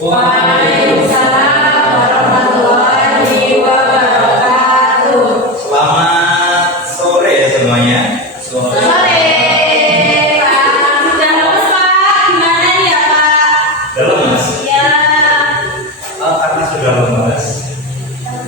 Waalaikumsalam warahmatullahi wabarakatuh. Selamat sore ya semuanya. Sore, Pak. Sudah lemes, Pak? Gimana nih ya, Pak? Udah lemes? Ya. Karena sudah lemes.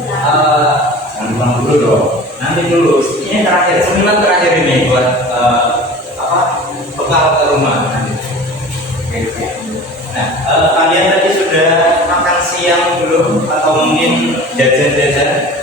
Jangan pulang dulu dong. Nanti dulu. Ini terakhir, seminar terakhir ini buat bekal ke rumah nanti. Oke. Nah, kalian tadi sudah makan siang belum? Atau mungkin jajan-jajan?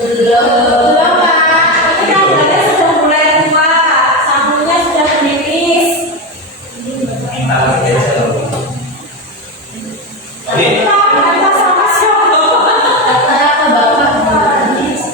Belum, Pak. Ini kan badannya sudah mulai tua, sambungnya sudah menipis. Minta lagi aja loh. Oke.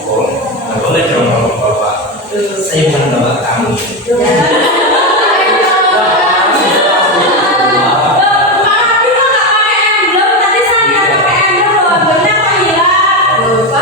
Oh, nggak boleh dong kalau bapak. Saya bukan bapak kamu.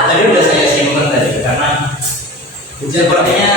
Tadi udah saya simpen tadi karena sepertinya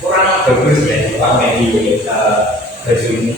kurang bagus ya dipakai di baju ini.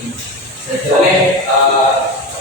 Oke,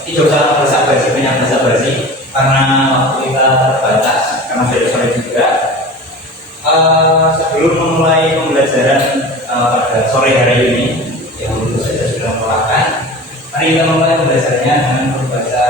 tidak usah basa-basi, banyak basa-basi karena waktu kita terbatas karena sudah sore juga. Sebelum memulai pembelajaran pada sore hari ini yang tentu saja sudah melakukan, mari kita mulai pembelajarannya dengan membaca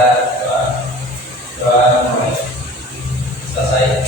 doa mulai selesai.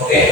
Oke.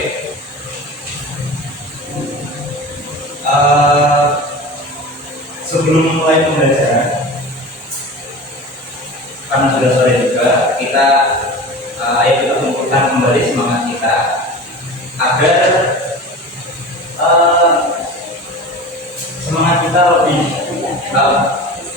Sebelum mulai pembelajaran, karena sudah sore juga, ayo kita kumpulkan kembali semangat kita agar semangat kita lebih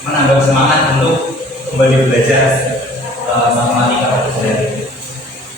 menambah semangat untuk kembali belajar matematika pada sore hari ini.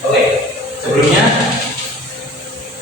Oke, sebelumnya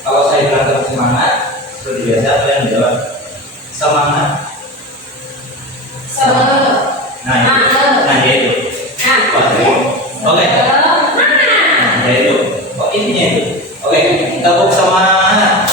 kalau saya bilang semangat, seperti biasa kalian jawab semangat. Nah itu. Oke. Nah itu. Oh intinya itu. Oke, tepuk semangat.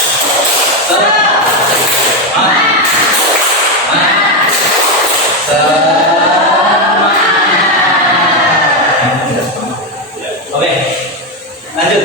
Oke, lanjut.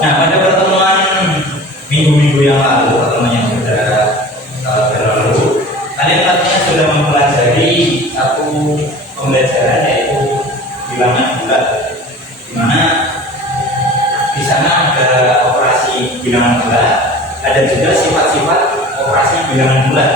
Nah, pada pertemuan minggu-minggu yang lalu, pertemuan yang sudah berlalu, kalian pastinya sudah mempelajari satu pembelajaran yaitu bilangan bulat, di mana di sana ada operasi bilangan bulat, ada juga sifat-sifat operasi bilangan bulat.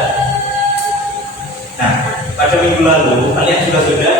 Nah, pada minggu lalu kalian juga sudah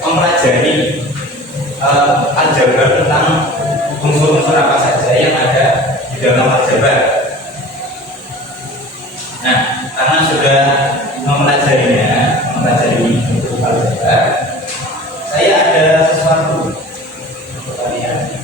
mempelajari aljabar tentang unsur-unsur apa saja yang ada di dalam aljabar. Nah, karena sudah mempelajari unsur aljabar, saya ada sesuatu untuk kalian.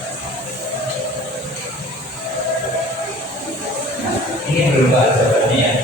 Nah, ini belum ke aljabarnya ya.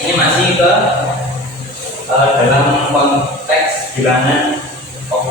Ini masih ke dalam konteks bilangan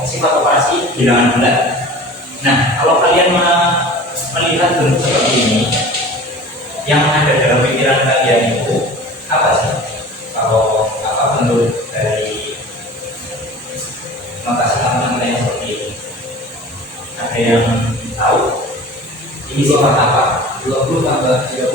sifat operasi bilangan bulat. Nah, kalau kalian melihat bentuk seperti ini, yang ada dalam pikiran kalian itu apa sih? Kalau apa bentuk dari notasi kalian yang seperti ini? Ada yang tahu? Ini sifat apa? 20 tambah 30.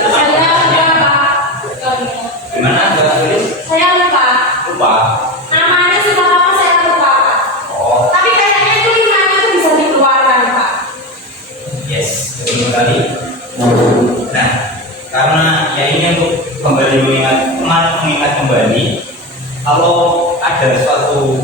Saya lupa. Gimana? Coba tulis. Saya lupa. Lupa. Namanya sifat apa saya lupa, Pak. Oh, Tapi kayaknya itu limanya itu bisa dikeluarkan, Pak. yes, betul sekali. Nah, karena ya ini untuk kembali mengingat kembali, kalau ada suatu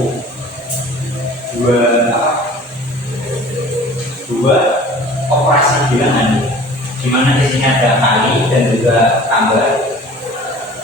dua operasi bilangan, di mana di sini ada kali dan juga tambah.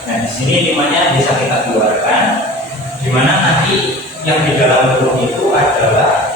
Nah, di sini limanya bisa kita keluarkan, di mana nanti yang di dalam huruf itu adalah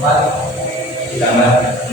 4 ditambah 6.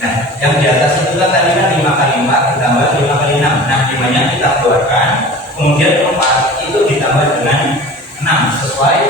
Nah, yang di atas itu kan tadi kan 5 kali 4 ditambah 5 kali 6. Nah, 5-nya kita keluarkan, kemudian 4 itu ditambah dengan 6 sesuai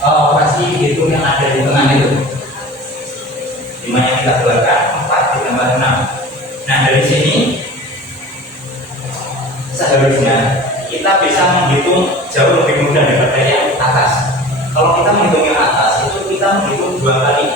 operasi hitung yang ada di tengah itu. 5-nya kita keluarkan, 4 ditambah 6. Nah, dari sini seharusnya kita bisa menghitung jauh lebih mudah daripada yang atas. Kalau kita menghitung yang atas itu kita menghitung 2 kali,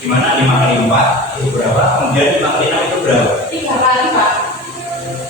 dimana 5 kali 4 itu berapa, kemudian 5 kali 6 itu berapa? 3 kali Pak.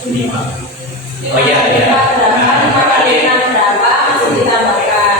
5. Oh iya ya. Berapa? 5 kali 6 berapa? Masih ditambahkan.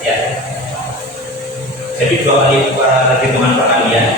Ya. Jadi 2 kali perhitungan perkalian,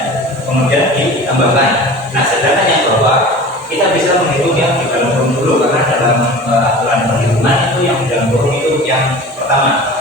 kemudian ditambahkan. Nah, sedangkan yang bawah kita bisa menghitung yang di dalam kurung dulu, karena dalam aturan perhitungan itu yang di dalam kurung itu yang pertama.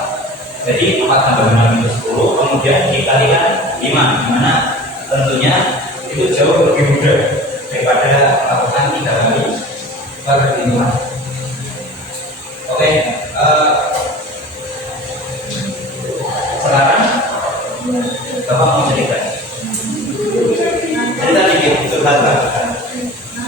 Jadi 4 tambah 6 itu 10, kemudian dikalikan 5, dimana tentunya itu jauh lebih mudah daripada melakukan 3 kali perhitungan. Oke, sekarang Bapak mau cerita. Cerita dikit, curhat Pak.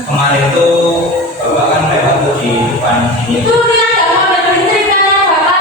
Kemarin tuh Bapak kan lewat tuh di depan sini. Itu dia nggak mau dengerin ceritanya Bapak.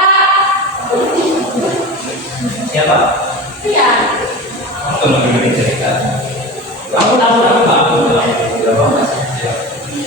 Siapa? Iya. Aku mau dengerin cerita. Aku tahu.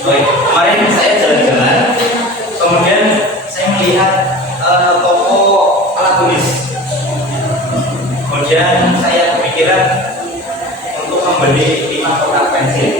Oke, kemarin saya jalan-jalan, kemudian saya melihat toko alat tulis. Kemudian saya kepikiran untuk membeli 5 kotak pensil.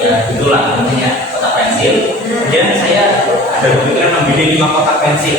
Ya itulah intinya, kotak pensil. Kemudian saya ada kepikiran membeli 5 kotak pensil.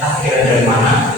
Entah kira dari mana.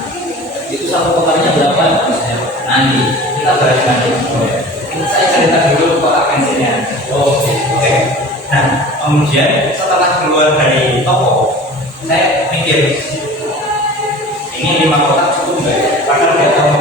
Itu satu kotaknya berapa? Nanti kita bahas nanti. Saya cerita dulu kotak pensilnya. Oke. Nah, kemudian setelah keluar dari toko, saya mikir ini 5 kotak cukup nggak ya? Karena udah tahu.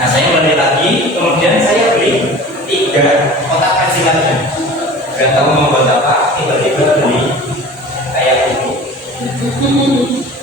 Nah, saya beli lagi, kemudian saya beli 3 kotak pensil lagi. Gak tahu mau buat apa, tiba-tiba beli kayak ini.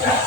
Nah,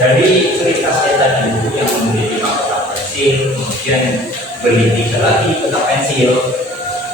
dari cerita saya tadi yang membeli 5 kotak pensil, kemudian beli 3 lagi kotak pensil.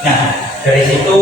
Nah, dari situ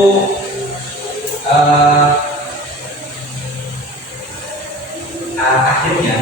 akhirnya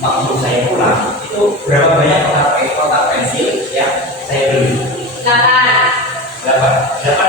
waktu saya pulang itu berapa banyak kotak pensil yang saya beli? 8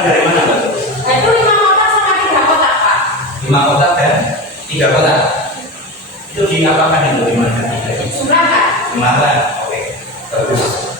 dari mana Mbak? Nah, itu 5 kotak sama 3 kotak Pak. 5 kotak dan 3 kotak. Itu diapakan itu 5 dan 3? Jumlahkan. Jumlahkan. Oke, bagus.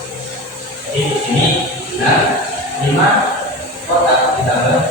Jadi di sini, nah 5 kotak ditambah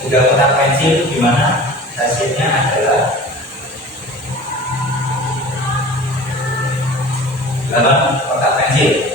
3 kotak pensil, di mana hasilnya adalah 8 kotak pensil.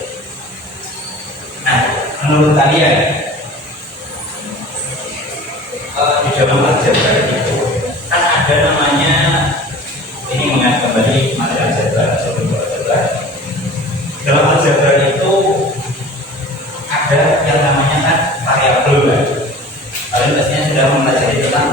Nah, menurut kalian di dalam aljabar itu kan ada namanya, ini mengenai kembali materi aljabar atau bentuk aljabar. Dalam aljabar itu ada yang namanya kan variabel. Kalian pastinya sudah mempelajari tentang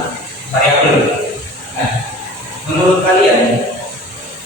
variabel. Nah, menurut kalian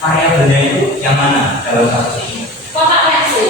variabelnya itu yang mana dalam kasus ini? Kotak pensil.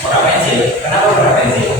Kotak pensil. Kenapa kotak pensil?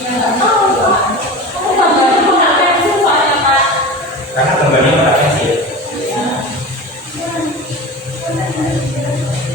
Ya nggak tahu Pak. Aku gambarnya kotak pensil soalnya Pak. Karena gambarnya kotak pensil.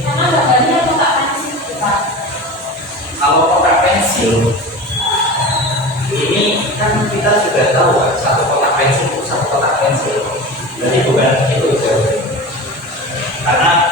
Karena gambarnya kotak pensil Pak. Kalau kotak pensil ini kan kita sudah tahu kan, satu kotak pensil itu satu kotak pensil. Jadi bukan itu jawabannya. Karena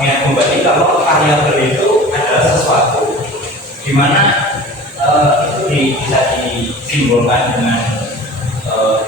ingat kembali kalau variabel itu adalah sesuatu di mana itu bisa disimbolkan dengan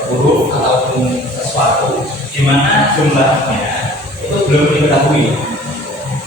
huruf ataupun sesuatu di mana jumlahnya itu belum diketahui.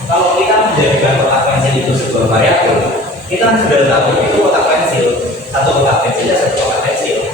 Kalau kita menjadikan kotak pensil itu sebuah variabel, kita kan sudah tahu itu kotak pensil, satu kotak pensil dan satu kotak pensil.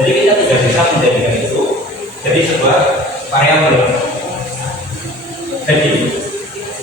Jadi kita tidak bisa menjadikan itu jadi sebuah variabel. Jadi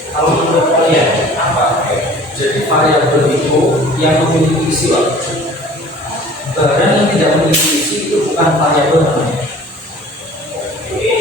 kalau menurut kalian apa? Jadi variabel itu yang memiliki isi, Pak. Barang yang tidak memiliki isi itu bukan variabel namanya. Oke.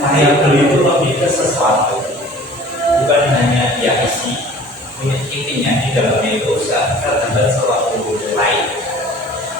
Variabel itu lebih ke sesuatu, bukan hanya ya isi. Intinya di dalamnya itu terdapat sesuatu lain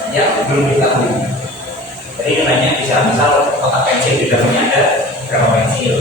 yang belum diketahui. Jadi nilainya bisa misal kotak pensil di dalamnya ada berapa pensil,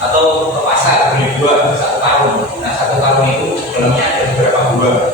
atau ke pasar beli buah 1 karung. Nah 1 karung itu dalamnya ada beberapa buah.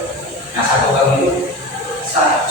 Nah 1 karung itu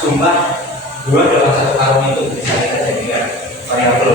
jumlah 2 dalam 1 karung itu bisa kita jadikan variabel,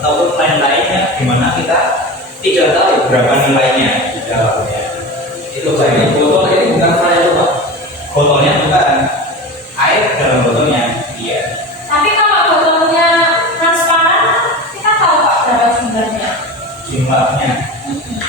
ataupun lain-lainnya di mana kita tidak tahu berapa nilainya di dalamnya. Itu Jadi botol ini bukan variabel Pak. botolnya bukan air dalam botolnya, iya. Tapi kalau botolnya transparan, kita tahu Pak berapa jumlahnya.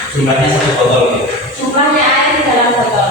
Jumlahnya 1 botol gitu. Jumlahnya air di dalam botol.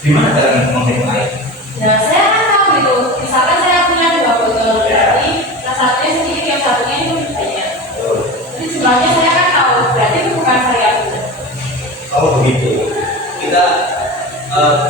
Gimana cara menghitung air? Nah, saya kan tahu gitu. Misalkan saya punya 2 botol, Ya. berarti yang satunya sedikit, yang satunya itu lebih banyak. Oh, Jadi jumlahnya saya kan tahu, berarti itu bukan variabel. kalau begitu kita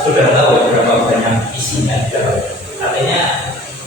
sudah tahu berapa banyak isinya di dalam. Artinya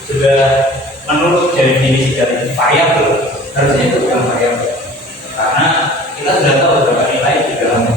sudah menurut definisi dari variabel, harusnya itu bukan variabel karena kita sudah tahu berapa nilai di dalamnya.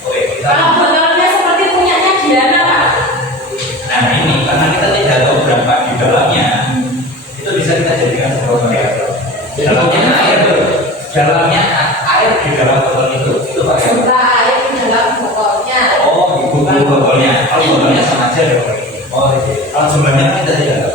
Oke, kita Kalau botolnya seperti punyanya Diana Pak. nah ini karena kita tidak tahu berapa di dalamnya, itu bisa kita jadikan sebuah variabel. Dalamnya air di dalam botol itu variabel. Jumlah air di dalam botolnya. Oh, bukan botolnya. Kalau botolnya sama aja dong. Oh, iya. Kalau jumlahnya kan kita tidak tahu.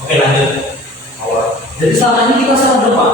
Oke, lanjut. Awal. Jadi selama ini kita salah dong Pak.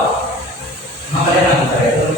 Makanya nambah variabel.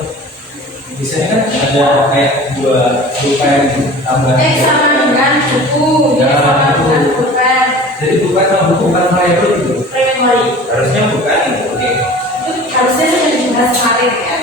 Biasanya kan ada kayak dua pulpen tambahan. Sama dengan buku, Ya, sama buku. dengan pulpen. Jadi pulpen sama buku bukan variabel gitu. Pre-memory. Harusnya bukan. Oke. Itu harusnya sudah dibahas kemarin ya.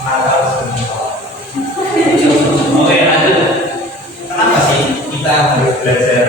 Nakal semua. Oke, lanjut. Kenapa sih kita harus belajar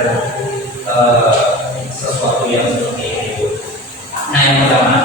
sesuatu yang seperti ini? Nah, yang pertama,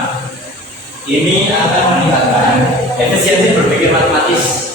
ini akan meningkatkan efisiensi berpikir matematis.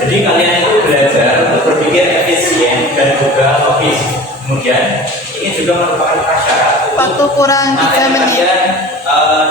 Jadi kalian itu belajar untuk berpikir efisien dan juga logis. Kemudian ini juga merupakan prasyarat Waktu kurang 3 materi menit. kalian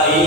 di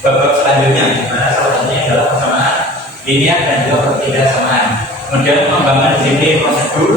babak selanjutnya, di mana salah satunya adalah persamaan linear dan juga ketidaksamaan. Kemudian pengembangan disiplin prosedur,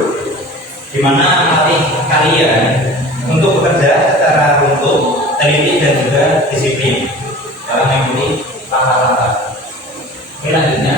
di mana melatih kalian untuk bekerja secara runtut, teliti dan juga disiplin dalam mengikuti langkah-langkah. Selanjutnya,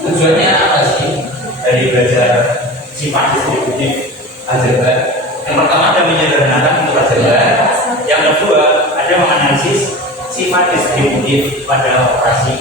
tujuannya apa sih dari belajar sifat distributif aljabar? Yang pertama ada menyederhanakan untuk aljabar. Yang kedua ada menganalisis sifat distributif pada operasi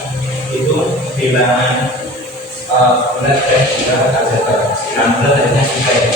itu bilangan bulat dan juga aljabar. Bilangan bulat hanya juga ya.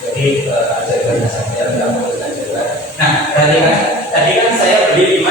Jadi aljabarnya saja dalam bentuk aljabar. Nah, perhatikan tadi kan saya beli 5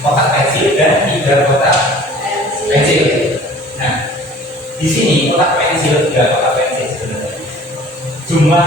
kotak pensil dan 3 kotak pensil. Nah, di sini kotak pensil 3 kotak pensil sebenarnya. Jumlah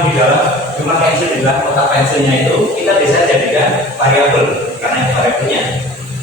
pensil di dalam kotak pensilnya itu kita bisa jadikan variabel karena itu variabelnya.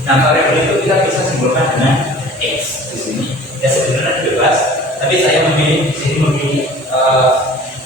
Nah, variabel itu kita bisa simpulkan dengan x di sini. Ya sebenarnya bebas, tapi saya memilih di sini memilih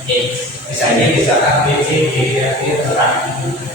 x. Bisa ini bisa A, B, C, D, E, F, G, terserah.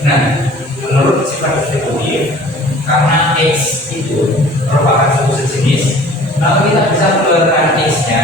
Nah, menurut sifat distributif, karena x itu merupakan suatu sejenis, lalu kita bisa mengeluarkan x-nya.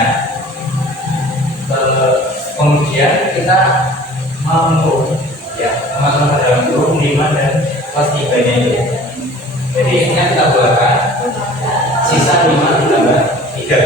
Kemudian kita mengukur, ya, masukkan ke dalam kurung 5 dan plus 3-nya itu. Jadi x-nya kita keluarkan, sisa 5 ditambah 3.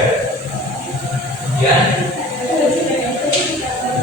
Kemudian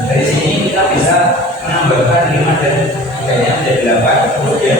dari sini kita bisa menambahkan 5 dan 3-nya menjadi 8. Kemudian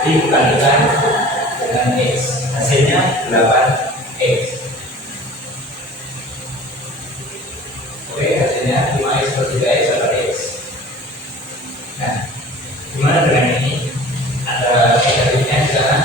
dikalikan dengan x, hasilnya 8x. Oke, hasilnya 5x per 3x adalah x. Nah, gimana dengan ini? Ada negatifnya di sana.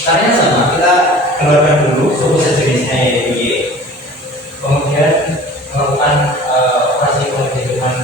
Caranya sama, kita keluarkan dulu suku sejenisnya yaitu y. Kemudian melakukan operasi penghitungan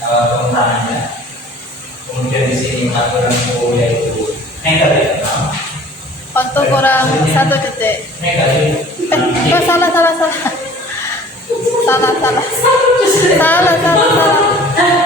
pengurangannya. Kemudian di sini aturan suku yaitu negatif 6. Waktu kurang 1 detik. Negatif Salah.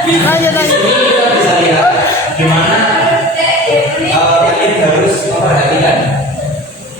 Lanjut. ini kita bisa lihat gimana kalian harus memperhatikan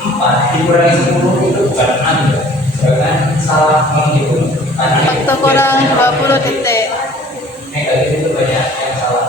4 dikurangi 10 itu bukan 6 ya. Bahkan salah menghitung Waktu kurang 20 detik. negatif itu banyak yang salah.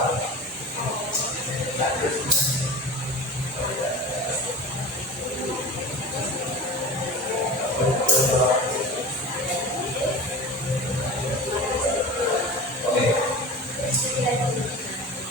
Oke.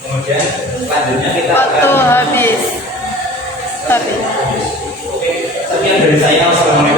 Kemudian Selanjutnya kita Waktu akan habis. Habis. Oke, sekian dari saya. Wassalamualaikum.